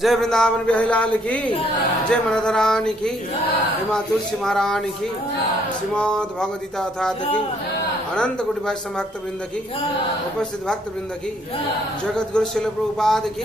जय वृंदावन बिहारी लाल की, जय मनोधरानी की, जय माँ तुलसी महारानी की, श्रीमद् भगवद्गीता अथात की, अनंत कोटि वैष्णव भक्त वृंद की, उपस्थित भक्त वृंद की, जगत गुरु शिल प्रभुपाद की,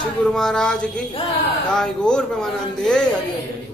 श्री गुरु महाराज की, जय गौर प्रेमानंदे हरि हरि।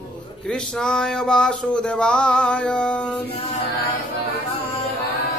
कृष्णाय वासुदेवाय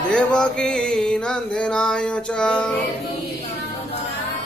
देवकी नंदनाय च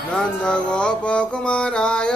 नंद गोप कुमाराय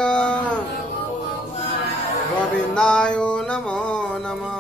गोविंदाय नमो नमः।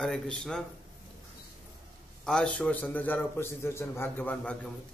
हरे कृष्ण। आज शुभ सन्ध्या যারা উপস্থিত হচ্ছেন ভাগ্যবান ভাগ্যবতী।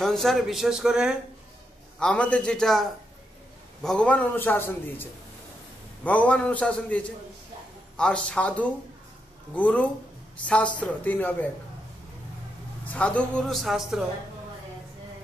সংসারে বিশেষ করে আমাদের যেটা ভগবান অনুশাসন দিয়েছেন, ভগবান অনুশাসন দিয়েছেন, আর সাধু গুরু শাস্ত্র তিন হবে এক। সাধু গুরু শাস্ত্র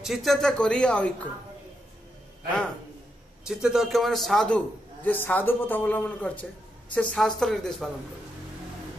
চিত্ততে করিয়া ঐক্য। হ্যাঁ, চিত্ততে ঐক্য মানে সাধু, যে সাধু পথ অবলম্বন করছে সে শাস্ত্র নির্দেশ পালন করে,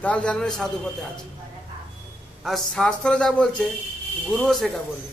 তাহলে জানবে সাধু পথে আছে। আর শাস্ত্র যা বলছে গুরুও সেটা বলবে,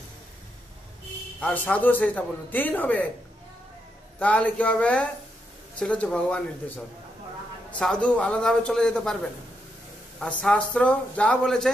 আর সাধুও সেটা বলবে, তিন হবে এক। তাহলে কি হবে? সেটা হচ্ছে ভগবান নির্দেশ হবে। সাধু আলাদাভাবে চলে যেতে পারবে না, আর শাস্ত্র যা বলেছে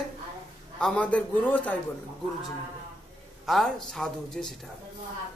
আমাদের গুরু তাই বলবেন, গুরুজি আর সাধু যে সেটা।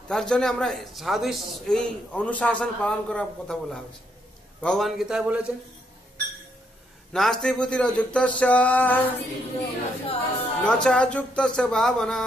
তার জন্য আমরা সাধু এই অনুশাসন পালন করার কথা বলা হয়েছে। ভগবান গীতায় বলেছেন নাস্তি বুদ্ধির যুক্তস্য ন চা যুক্তস্য ভাবনা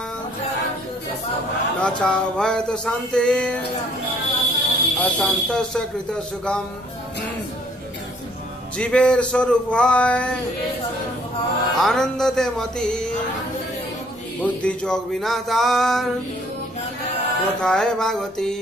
ন চা ভয়ত শান্তি অশান্তস্য কৃত সুখম। জীবের স্বরূপ হয় আনন্দতে মতি, বুদ্ধি যোগ বিনা তার কোথায় ভাগতি।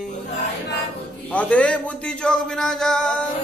অদে বুদ্ধি যোগ বিনা যার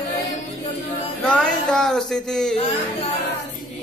নাই যার স্থিতি,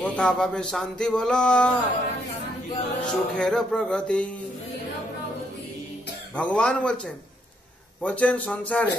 কোথা পাবে শান্তি বলো সুখের প্রগতি। ভগবান বলছেন সংসারে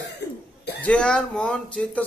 যে আর মন চিত্ত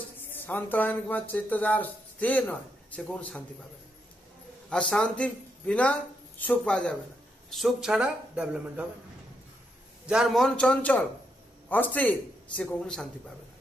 শান্ত হয় না, কিংবা চিত্ত যার স্থির নয়, সে কোন শান্তি পাবে না। আর শান্তি বিনা সুখ পাওয়া যাবে না, সুখ ছাড়া ডেভেলপমেন্ট হবে না। যার মন চঞ্চল অস্থির সে কখনো শান্তি পাবে না।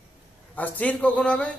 আর স্থির কখন হবে?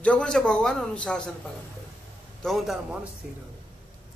যখন সে ভগবান অনুশাসন পালন করে, তখন তার মন স্থির হবে।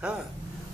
হ্যাঁ,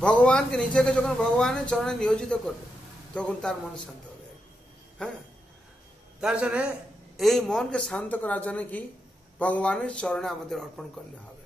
ভগবানকে নিজেকে যখন ভগবানের চরণে নিয়োজিত করবে তখন তার মন শান্ত হবে। হ্যাঁ, তার জন্য এই মনকে শান্ত করার জন্য কি ভগবানের চরণে আমাদের অর্পণ করলে হবে।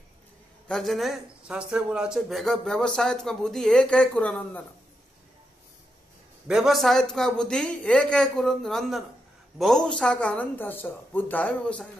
তার জন্য শাস্ত্রে বলা আছে ব্যবসায়ত্মক বুদ্ধি এক হে কুরনন্দন। ব্যবসায়ত্মক বুদ্ধি এক হে কুরনন্দন বহু শাখা অনন্ত বুদ্ধায় ব্যবসায়।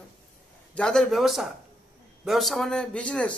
যাদের ব্যবসা মানে বিজনেস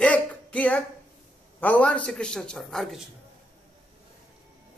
এক, কি এক? ভগবান শ্রীকৃষ্ণের চরণ, আর কিছু না।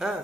হ্যাঁ,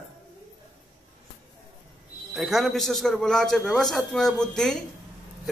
এখানে বিশেষ করে বলা আছে ব্যবসায়ত্মক বুদ্ধি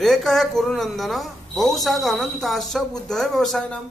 রেখ হে কুরুনন্দন বহু শাখা অনন্ত বুদ্ধ হে ব্যবসায় নাম।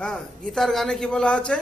হ্যাঁ, গীতার গানে কি বলা আছে?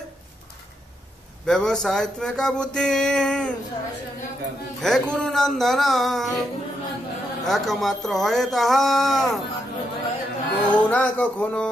ব্যবসায়ত্মক বুদ্ধি হে কুরুনন্দন একমাত্র হয় তাহা বহু না কখনো।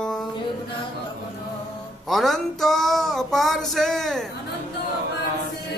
অনন্ত অপার সে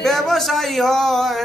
ব্যবসায়ী হয়,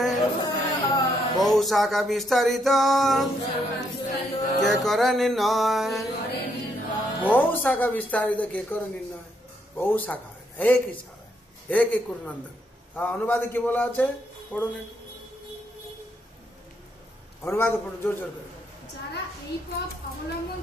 বহু শাখা বিস্তারিত কে করে নির্ণয়। বহু শাখা বিস্তারিত কে করে নির্ণয়? বহু শাখা হয় না, এক ही শাখা, এক ही কুরনন্দন। অনুবাদে কি বলা আছে পড়ুন, অনুবাদ পড়ুন জোর জোর করে। যারা এই পথ অবলম্বন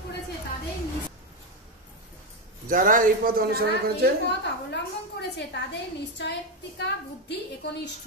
করেছে তাদের নিশ্চয়িকা বুদ্ধি একনিষ্ঠ।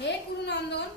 হে কুরুনন্দন,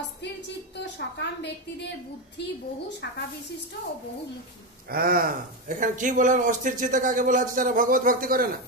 অস্থির চিত্ত সকাম ব্যক্তিদের বুদ্ধি বহু শাখা বিশিষ্ট ও বহুমুখী। হ্যাঁ, এখানে কি বলার? অস্থির চিত্ত কাকে বলা আছে? যারা ভগবত ভক্তি করে না,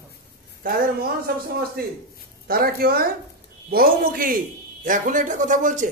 তাদের মন সবসময় অস্থির। তারা কি হয়? বহুমুখী। এখন একটা কথা বলছে,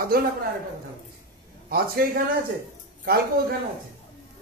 আদৌ না আপনার আরেকটা কথা বলছে। আজকে এখানে আছে, কালকে ওইখানে আছে,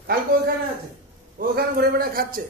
কালকে ওইখানে আছে, ওখানে ঘুরে বেড়া খাচ্ছে,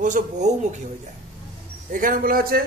ও সব বহুমুখী হয়ে যায়। এখানে বলা আছে,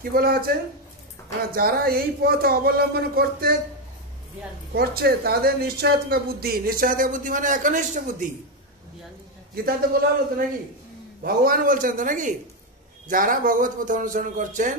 কি বলা আছে? যারা এই পথ অবলম্বন করছে তাদের নিশ্চয়তা বুদ্ধি। নিশ্চয়তা বুদ্ধি মানে একনিষ্ঠ বুদ্ধি। গীতাতে বলা হলো তো নাকি? ভগবান বলছেন তো নাকি? যারা ভগবত পথ অনুসরণ করছেন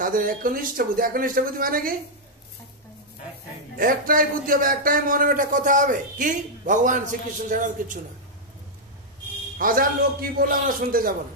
তাদের একনিষ্ঠ বুদ্ধি। একনিষ্ঠ বুদ্ধি মানে কি? একটাই বুদ্ধি হবে, একটাই মনে একটা কথা হবে, কি ভগবান শ্রীকৃষ্ণ ছাড়া আর কিছু না। হাজার লোক কি বললো আমরা শুনতে যাব না,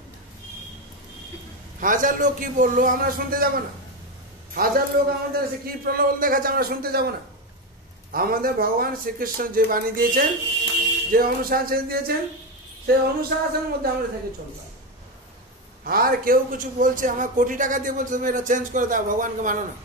হাজার লোক কি বললো আমরা শুনতে যাব না, হাজার লোক আমাদের কি প্রলোভন দেখাচ্ছে আমরা শুনতে যাব না। আমাদের ভগবান শ্রীকৃষ্ণ যে বাণী দিয়েছেন, যে অনুশাসন দিয়েছেন, সেই অনুশাসনের মধ্যে আমরা থেকে চলব। আর কেউ কিছু বলছে, আমার কোটি টাকা দিয়ে বলছে তুমি এটা চেঞ্জ করে দাও, ভগবানকে মানো না।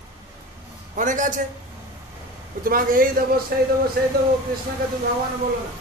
অনেক আছে তোমাকে এই দেবো সেই দেবো সেই দেবো, কৃষ্ণকে তুমি ভগবান বলো না।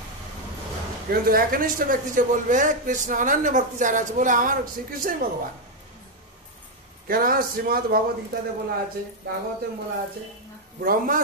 কিন্তু একনিষ্ঠ ব্যক্তি যে বলবে কৃষ্ণ অনন্য ভক্তি যার আছে, বলে আমার শ্রীকৃষ্ণই ভগবান। কেন শ্রীমদ ভগবত গীতাতে বলা আছে, ভাগবতে বলা আছে, ব্রহ্মা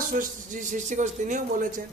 সৃষ্টি করে তিনিও বলেছেন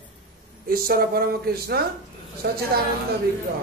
ঈশ্বর পরম কৃষ্ণ সচ্চিদানন্দ বিগ্রহ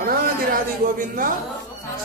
অনাদিরাদি গোবিন্দ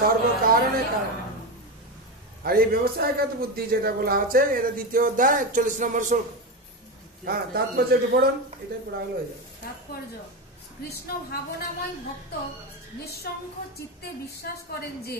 সর্বকারণে কারণ। আর এই ব্যবসায়গত বুদ্ধি যেটা বলা আছে, এটা দ্বিতীয় অধ্যায় 41 নম্বর শ্লোক। হ্যাঁ, তাৎপর্য একটু পড়ুন, এটাই পড়া হলো হয়ে যাবে। তাৎপর্য: কৃষ্ণ ভাবনাময় ভক্ত নিঃসংক চিত্তে বিশ্বাস করেন যে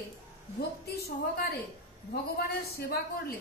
ভক্তি সহকারে ভগবানের সেবা করলে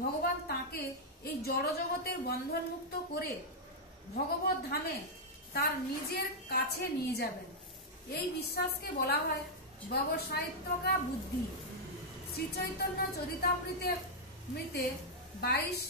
ভগবান তাকে এই জড়জগতের বন্ধন মুক্ত করে ভগবত ধামে তার নিজের কাছে নিয়ে যাবেন। এই বিশ্বাসকে বলা হয় ব্যবসায়িত্বকা বুদ্ধি। শ্রী চৈতন্য চরিতামৃতে 22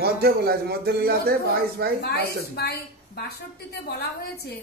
মধ্যে বলা আছে, মধ্যে লীলাতে 22-62 বলা হয়েছে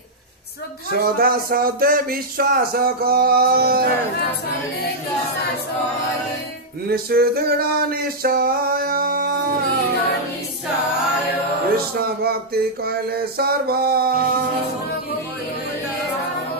শ্রদ্ধা সতে বিশ্বাস কর নিষেধ নিশ্চয় কৃষ্ণ ভক্তি কইলে সর্ব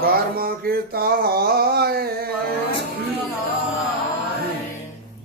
কর্ম কৃত হয়।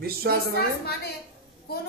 বিশ্বাস মানে কোন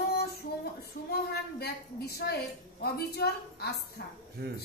সুমহান বিষয়ে অবিচল আস্থা।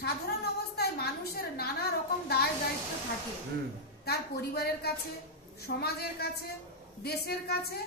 সাধারণ অবস্থায় মানুষের নানা রকম দায় দায়িত্ব থাকে, তার পরিবারের কাছে, সমাজের কাছে, দেশের কাছে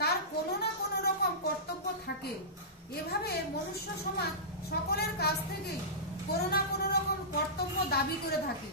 তার কোনো না কোনো রকম কর্তব্য থাকে। এভাবে মনুষ্য সমাজ সকলের কাছ থেকে কোনো না কোনো রকম কর্তব্য দাবি করে থাকে।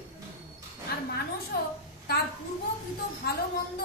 আর মানুষও তার পূর্বকৃত ভালো মন্দ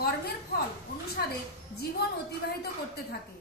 কর্মের ফল অনুসারে জীবন অতিবাহিত করতে থাকে।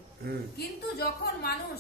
কিন্তু যখন মানুষ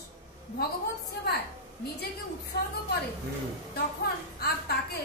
ভগবত সেবায় নিজেকে উৎসর্গ করে, তখন আর তাকে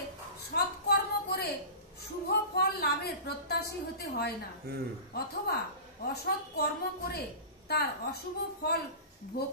সৎকর্ম করে শুভ ফল লাভের প্রত্যাশী হতে হয় না, অথবা অসৎ কর্ম করে তার অশুভ ফল ভোগ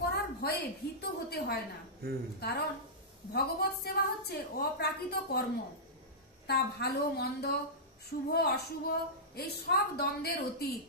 করার ভয়ে ভীত হতে হয় না। কারণ ভগবত সেবা হচ্ছে অপ্রাকৃত কর্ম, তা ভালো মন্দ, শুভ অশুভ এই সব দ্বন্দ্বের অতীত।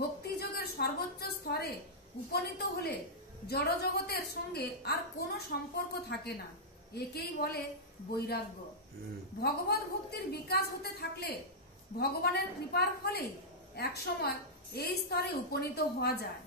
ভক্তিযোগের সর্বোচ্চ স্তরে উপনীত হলে জড়জগতের সঙ্গে আর কোনো সম্পর্ক থাকে না, একেই বলে বৈরাগ্য। ভগবত ভক্তির বিকাশ হতে থাকলে ভগবানের কৃপার ফলে একসময় এই স্তরে উপনীত হওয়া যায়।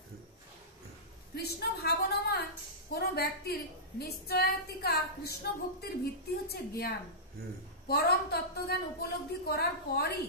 কৃষ্ণ ভাবনাময় কোন ব্যক্তির নিশ্চয়াতিকা কৃষ্ণ ভক্তির ভিত্তি হচ্ছে জ্ঞান। পরম তত্ত্বজ্ঞান উপলব্ধি করার পরই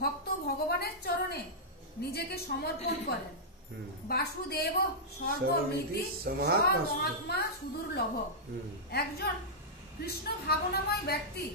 ভক্ত ভগবানের চরণে নিজেকে সমর্পণ করেন। বাসুদেব সর্বমিতি মহাত্মা সুদুর্লভ। একজন কৃষ্ণ ভাবনাময় ব্যক্তি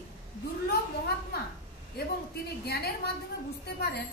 দুর্লভ মহাত্মা, এবং তিনি জ্ঞানের মাধ্যমে বুঝতে পারেন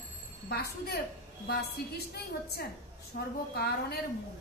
বাসুদেব বা শ্রীকৃষ্ণই হচ্ছেন সর্বকারণের মূল,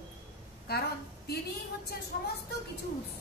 কারণ তিনিই হচ্ছেন সমস্ত কিছু উৎস।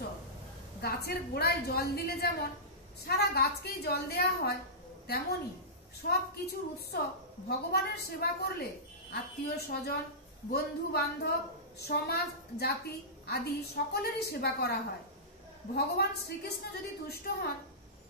গাছের গোড়ায় জল দিলে যেমন সারা গাছকেই জল দেয়া হয়, তেমনি সব কিছুর উৎস ভগবানের সেবা করলে আত্মীয় স্বজন, বন্ধু বান্ধব, সমাজ, জাতি আদি সকলেরই সেবা করা হয়। ভগবান শ্রীকৃষ্ণ যদি তুষ্ট হন,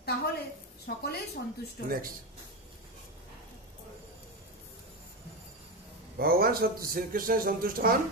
তাহলে সকলেই সন্তুষ্ট। ভগবান শ্রীকৃষ্ণ সন্তুষ্ট হন,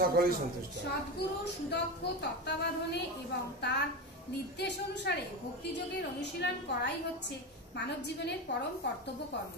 সকলেই সন্তুষ্ট। সদ্গুরু সুদক্ষ তত্ত্বাবধানে এবং তার নির্দেশ অনুসারে ভক্তিযোগের অনুশীলন করাই হচ্ছে মানব জীবনের পরম কর্তব্য কর্ম।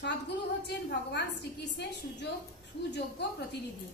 সদ্গুরু হচ্ছেন ভগবান শ্রীকৃষ্ণের সুযোগ্য প্রতিনিধি।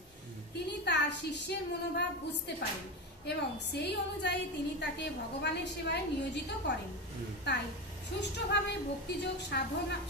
তিনি তার শিষ্যের মনোভাব বুঝতে পারেন এবং সেই অনুযায়ী তিনি তাকে ভগবানের সেবায় নিয়োজিত করেন। তাই সুষ্ঠুভাবে ভক্তিযোগ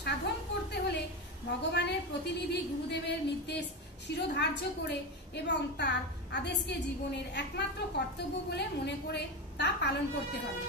সাধন করতে হলে ভগবানের প্রতিনিধি গুরুদেবের নির্দেশ শিরোধার্য করে এবং তার আদেশকে জীবনের একমাত্র কর্তব্য বলে মনে করে তা পালন করতে হবে।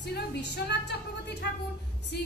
শ্রীল বিশ্বনাথ চক্রবর্তী ঠাকুর শ্রী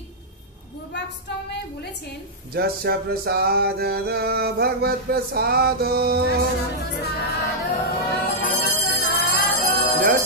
পূর্বাষ্টমে বলেছেন, যস্য প্রসাদ ভগবৎ প্রসাদ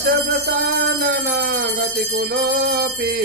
যস্য প্রসাদন গতি কুলোপি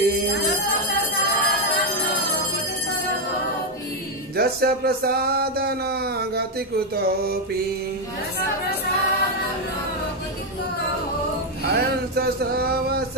যস্য প্রসাদন গতি কুতোপি অয়ংসবস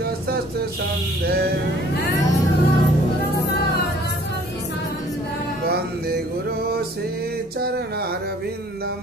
যস্য সন্ধে বন্দে গুরু শ্রী চরণারবিন্দম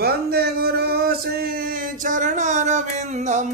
বন্দে গুরু শ্রী চরণারবিন্দম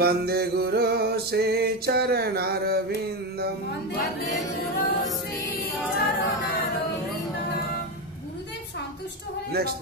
বন্দে গুরু শ্রী চরণারবিন্দম। গুরুদেব সন্তুষ্ট হলে নেক্সট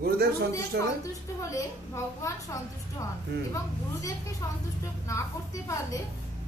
গুরুদেব সন্তুষ্ট হলে ভগবান সন্তুষ্ট হন এবং গুরুদেবকে সন্তুষ্ট না করতে পারলে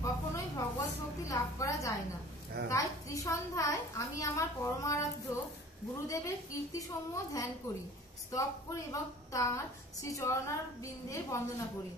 কখনোই ভগবত ভক্তি লাভ করা যায় না। তাই ত্রিসন্ধ্যায় আমি আমার পরমারাধ্য গুরুদেবের কীর্তি সমূহ ধ্যান করি, স্তব করি এবং তাঁর শ্রী চরণার বিন্দে বন্দনা করি।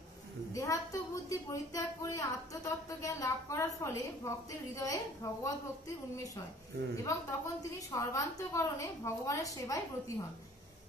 দেহাত্ম বুদ্ধি পরিত্যাগ করে আত্মতত্ত্ব জ্ঞান লাভ করার ফলে ভক্তের হৃদয়ে ভগবত ভক্তির উন্মেষ হয় এবং তখন তিনি সর্বান্তকরণে ভগবানের সেবায় ব্রতী হন।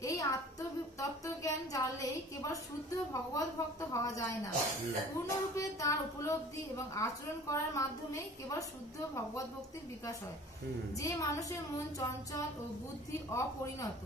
এই আত্মতত্ত্ব জ্ঞান জানলেই কেবল শুদ্ধ ভগবত ভক্ত হওয়া যায় না, পূর্ণরূপে তার উপলব্ধি এবং আচরণ করার মাধ্যমে কেবল শুদ্ধ ভগবত ভক্তির বিকাশ হয়। যে মানুষের মন চঞ্চল ও বুদ্ধি অপরিণত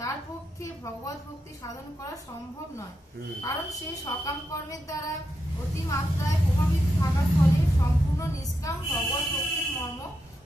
তার পক্ষে ভগবত ভক্তি সাধন করা সম্ভব নয়, কারণ সে সকাম কর্মের দ্বারা অতিমাত্রায় প্রভাবিত থাকার ফলে সম্পূর্ণ নিষ্কাম ভগবত ভক্তির মর্ম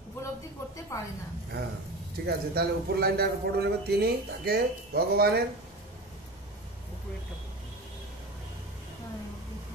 উপলব্ধি করতে পারে না। ঠিক আছে, তাহলে উপর লাইনটা পড়ে নেবে। তিনি তাকে ভগবানের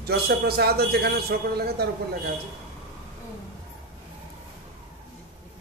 যশ প্রসাদ যেখানে শোকর লেখা তার উপর লেখা আছে।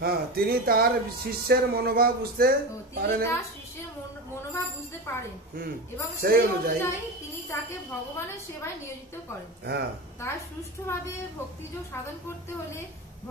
হ্যাঁ, তিনি তার শিষ্যের মনোভাব বুঝতে পারেন, মনোভাব বুঝতে পারেন এবং সেই অনুযায়ী তিনি তাকে ভগবানের সেবায় নিয়োজিত করেন। তার সুষ্ঠুভাবে ভক্তিযোগ সাধন করতে হলে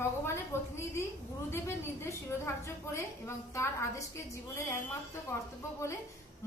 ভগবানের প্রতিনিধি গুরুদেবের নির্দেশ শিরোধার্য করে এবং তার আদেশকে জীবনের একমাত্র কর্তব্য বলে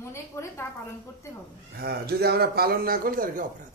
মনে করে তা পালন করতে হবে। হ্যাঁ, যদি আমরা পালন না করি তাদেরকে অপরাধ।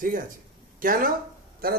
ঠিক আছে, কেন? তারা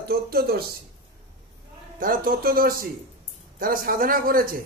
তত্ত্বদর্শী, তারা সাধনা করেছে,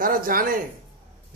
তারা জানে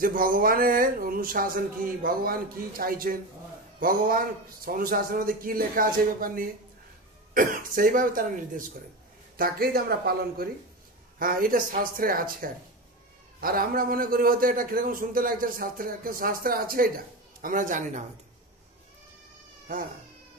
যে ভগবানের অনুশাসন কি, ভগবান কি চাইছেন, ভগবান অনুশাসনের মধ্যে কি লেখা আছে ব্যাপার নিয়ে, সেইভাবে তারা নির্দেশ করে, তাকেই আমরা পালন করি। হ্যাঁ, এটা শাস্ত্রে আছে আর কি। আর আমরা মনে করি হয়তো এটা কিরকম শুনতে লাগছে, শাস্ত্রে আছে, এটা আমরা জানি না হয়তো। হ্যাঁ,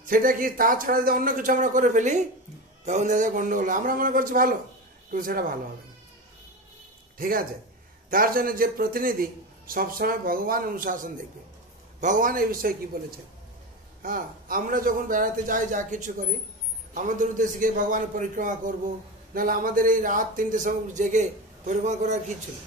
সেটা কি তাছাড়া যদি অন্য কিছু আমরা করে ফেলি তখন দেখা গন্ডগোল। আমরা মনে করছি ভালো, কিন্তু সেটা ভালো হবে না। ঠিক আছে, তার জন্য যে প্রতিনিধি সবসময় ভগবান অনুশাসন দেখবে, ভগবান এই বিষয়ে কি বলেছেন। হ্যাঁ, আমরা যখন বেড়াতে যাই, যা কিছু করি, আমাদের উদ্দেশ্যে গিয়ে ভগবানের পরিক্রমা করব, নাহলে আমাদের এই রাত 3টের সময় জেগে পরিক্রমা করার কিছু নেই।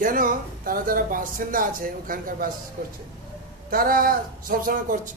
কেন? তারা যারা বাসিন্দা আছে, ওখানকার বাস করছে, তারা সবসময় করছে।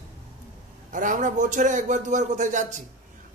আর আমরা বছরে 1-2বার কোথায় যাচ্ছি,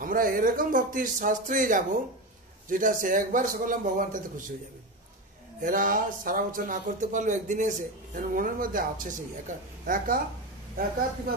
আমরা এরকম ভক্তির শাস্ত্রে যাব যেটা সে একবার করলাম ভগবান তাতে খুশি হয়ে যাবে। এরা সারা বছর না করতে পারলো, একদিনে এসে এর মনের মধ্যে আছে সেই একা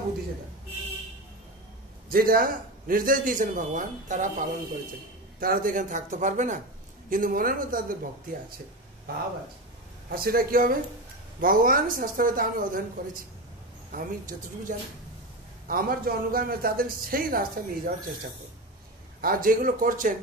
বুদ্ধি, যেটা নির্দেশ দিয়েছেন ভগবান, তারা পালন করেছেন। তারা তো এখানে থাকতে পারবে না, কিন্তু মনের মধ্যে তাদের ভক্তি আছে, ভাব আছে। আর সেটা কি হবে? ভগবান শাস্ত্রটা আমি অধ্যয়ন করেছি, আমি যতটুকু জানি, আমার যে অনুগামী তাদের সেই রাস্তা নিয়ে যাওয়ার চেষ্টা করব। আর যেগুলো করছেন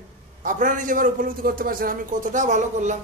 আপনারা নিজে এবার উপলব্ধি করতে পারছেন আমি কতটা ভালো করলাম,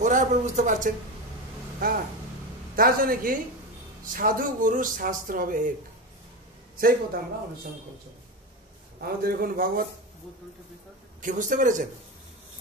করার পর বুঝতে পারছেন। হ্যাঁ, তার জন্য কি সাধু গুরু শাস্ত্র হবে এক, সেই কথা আমরা অনুসরণ করছি। আমাদের এখন ভগবত কি বুঝতে পেরেছেন?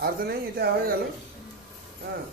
আর তো নেই, এটা হয়ে গেল। হ্যাঁ,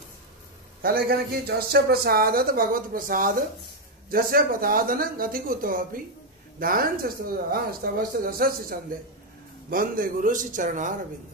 তাহলে এখানে কি যস্য প্রসাদ ভগবত প্রসাদ যস্য প্রসাদন গতিকুতোপি দান সন্ধে বন্দে গুরু শ্রী চরণারবিন্দ।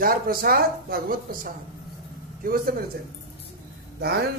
যার প্রসাদ ভগবত প্রসাদ, কি বুঝতে পেরেছেন? দান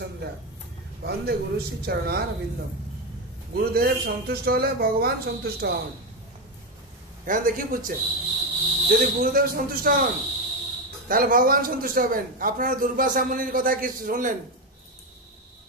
সন্ধ্যা বন্দে গুরু শ্রী চরণারবিন্দ। গুরুদেব সন্তুষ্ট হলে ভগবান সন্তুষ্ট হন। এখানে দেখি বুঝছেন, যদি গুরুদেব সন্তুষ্ট হন তাহলে ভগবান সন্তুষ্ট হবেন। আপনারা দুর্বাসা মুনির কথা কি শুনলেন?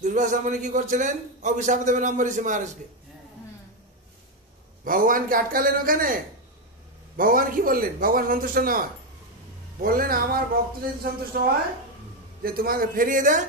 দুর্বাসা মুনি কি করছিলেন? অভিশাপ দেবেন অম্বরীশ মহারাজকে। ভগবানকে আটকালেন ওখানে। ভগবান কি বললেন? ভগবান সন্তুষ্ট নয়, বললেন আমার ভক্ত যদি সন্তুষ্ট হয় যে তোমাকে ফিরিয়ে দেয়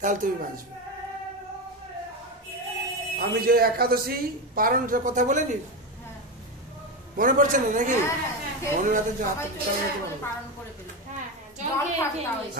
তাহলে তুমি বাঁচবে। আমি যে একাদশী পালনটার কথা বলিনি, মনে পড়ছে না নাকি? মনে রাখতে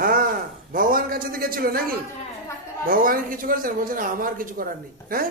হ্যাঁ, ভগবান কাছে তো গেছিল নাকি? ভগবান কিছু করেছেন? বলছেন আমার কিছু করার নেই। হ্যাঁ,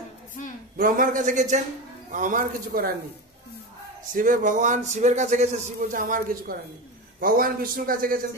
ব্রহ্মার কাছে গেছেন, আমার কিছু করার নেই। ভগবান শিবের কাছে গেছে, শিব বলছে আমার কিছু করার নেই। ভগবান বিষ্ণুর কাছে গেছেন,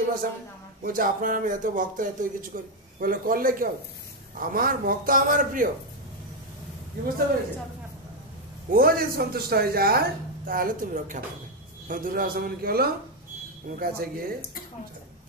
বলছে আপনার আমি এত ভক্ত, এত কিছু করি। বলে করলে কি হবে? আমার ভক্ত আমার প্রিয়, কি বুঝতে পেরেছে? ও যদি সন্তুষ্ট হয়ে যায় তাহলে তুমি রক্ষা পাবে। দুর্গাসমান কি হলো? ওর কাছে গিয়ে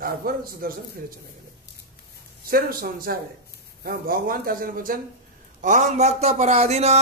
তারপর সুদর্শন ফিরে চলে গেল। সেরকম সংসারে ভগবান তার জন্য বলছেন অহং ভক্ত পরাধীনা,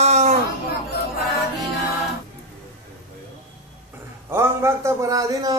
অহং ভক্ত পরাধীনা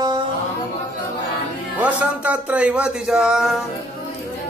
বসন্তত্রৈব দ্বিজ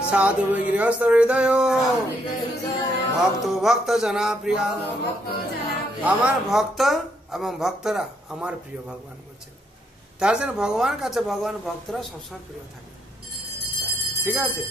সাধু গৃহস্থ হৃদয় ভক্ত ভক্ত জনা প্রিয়া। আমার ভক্ত এবং ভক্তরা আমার প্রিয়, ভগবান বলছেন। তার জন্য ভগবান কাছে ভগবান ভক্তরা সবসময় প্রিয় থাকে। ঠিক আছে,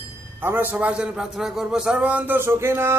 আমরা সবার জন্য প্রার্থনা করবো। সর্বন্ত সুখিনা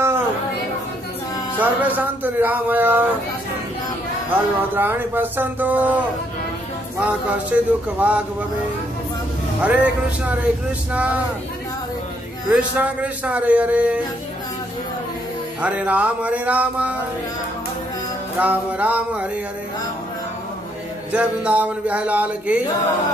সর্বে শান্ত নিরাময় ভদ্রাণি পশ্যন্তু মা কশ্চিৎ দুঃখ ভাগ ভবে। হরে কৃষ্ণ কৃষ্ণ কৃষ্ণ হরে হরে, হরে রাম राम राम हरे हरे। जय वृंदावन बिहारी लाल की,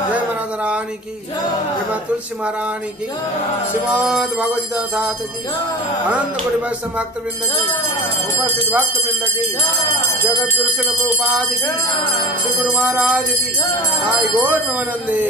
जय मनोहर रानी की, जय मां तुलसी महारानी की, श्रीमद् भगवद गीता की, अनंत कोटि वैष्णव भक्त वृंद की, उपस्थित भक्त वृंद की, जगत गुरु श्री प्रभुपाद की, श्री गुरु महाराज की, साई गौर नमानंदे।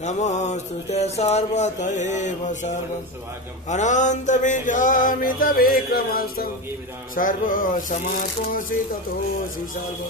नमोस्तुते सर्वतएव सर्वं अनंत बीजामित विक्रमस्तं सर्व समापोषि ततोऽसि सर्व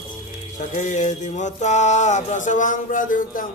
सखेति मत्वा प्रसवं प्रद्युक्तं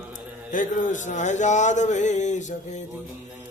हे कृष्ण हे जादवे सखेति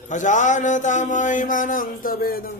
खजानता महिमानन्त वेदं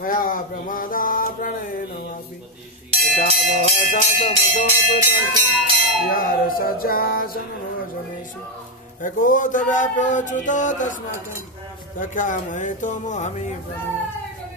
मया प्रमादा प्रणयेन वापि यार सज्जासनोजनेषु एकोऽथ व्याप्योच्युत तस्मात् दख्यामहे त्वमहमेव प्रमेय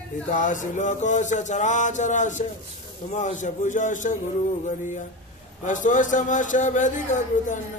हितासि लोकस्य चराचरस्य त्वमस्य पूज्यस्य गुरुवर्य वस्तुस्तमस्य वैदिककृतन्न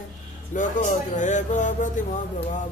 लोकोत्रये प्रतिमा प्रभाव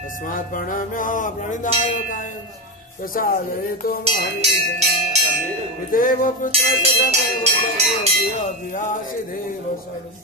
तस्मात् प्रणम्य प्रणिधाय कायं प्रसादये त्वमहमेव पितेव पुत्रस्य सदैव प्रियासि देव सर्वम्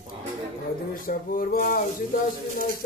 पूर्वासितस्मिनश्च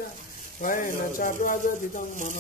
वयेन च प्रददितं मम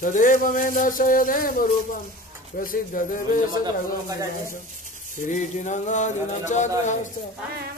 तदेव मे दर्शय देव रूपं प्रसिद्ध देवेश जगन्नाथ किरीटिनङ्गादिनं च गृहस्थ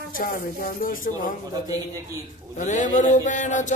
इच्छामि त्वं द्रष्टुमहं तदेव रूपेण च